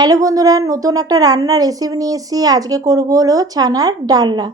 Hello বন্ধুরা, নতুন একটা রান্নার রেসিপি নিয়ে এসেছি। আজকে করব হলো ছানার ডালনা।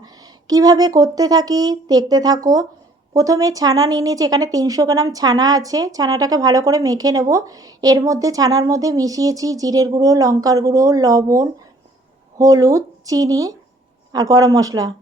কিভাবে করতে থাকি দেখতে থাকো। প্রথমে ছানা নিয়ে নিয়েছি, এখানে 300 গ্রাম ছানা আছে। ছানাটাকে ভালো করে মেখে নেব। এর মধ্যে ছানার মধ্যে মিশিয়েছি জিরের গুঁড়ো, লঙ্কার গুঁড়ো, লবণ, হলুদ, চিনি আর গরম মশলা।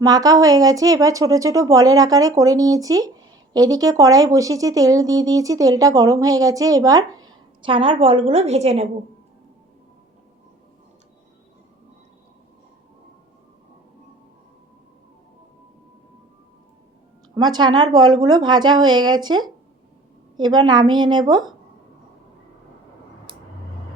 মাখা হয়ে গেছে। এবার ছোট ছোট বলের আকারে করে নিয়েছি। এদিকে কড়াই বসিয়েছি, তেল দিয়ে দিয়েছি, তেলটা গরম হয়ে গেছে। এবার ছানার বলগুলো ভেজে নেব। আমার ছানার বলগুলো ভাজা হয়ে গেছে। এবার নামিয়ে নেব।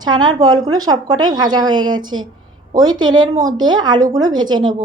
ছানার বলগুলো সবকটাই ভাজা হয়ে গেছে। ওই তেলের মধ্যে আলুগুলো ভেজে নেব।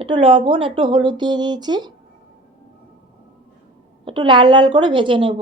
একটু লবণ, একটু হলুদ দিয়ে দিয়েছি। একটু লাল লাল করে ভেজে নেব।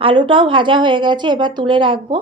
আলুটাও ভাজা হয়ে গেছে, এবার তুলে রাখবো।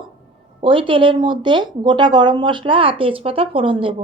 ওই তেলের মধ্যে গোটা গরম মশলা আর তেজপাতা ফোড়ন দেব।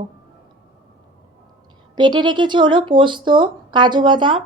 বেটে রেখেছি হলো পোস্ত, কাজু বাদাম,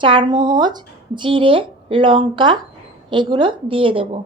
চারমগজ, জিরে, লঙ্কা, এগুলো দিয়ে দেব।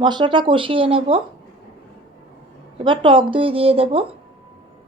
মশলাটা কষিয়ে নেব। এবার টক দই দিয়ে দেব।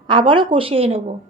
আবারও কষিয়ে নেব।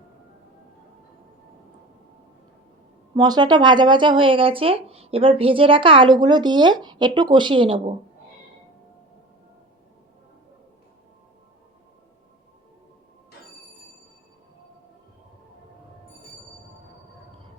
মশলাটা ভাজা ভাজা হয়ে গেছে। এবার ভেজে রাখা আলুগুলো দিয়ে একটু কষিয়ে নেব।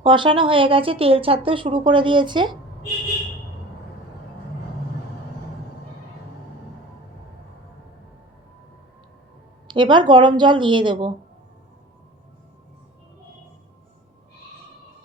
কষানো হয়ে গেছে, তেল ছাড়তে শুরু করে দিয়েছে। এবার গরম জল দিয়ে দেব।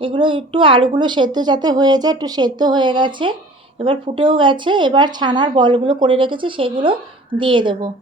এগুলো একটু আলুগুলো সেদ্ধ যাতে হয়ে যায়, একটু সেদ্ধ হয়ে গেছে। এবার ফুটেও গেছে। এবার ছানার বলগুলো করে রেখেছি, সেগুলো দিয়ে দেব।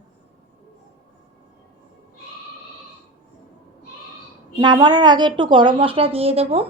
নামানোর আগে একটু গরম মশলা দিয়ে দেব।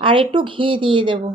আর একটু ঘি দিয়ে দেব।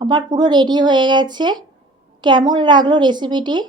আমার পুরো রেডি হয়ে গেছে। কেমন লাগলো রেসিপিটি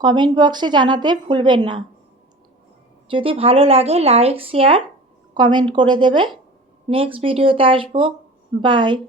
কমেন্ট বক্সে জানাতে ভুলবেন না। যদি ভালো লাগে লাইক, শেয়ার, কমেন্ট করে দেবে। নেক্সট ভিডিওতে আসবো। বাই।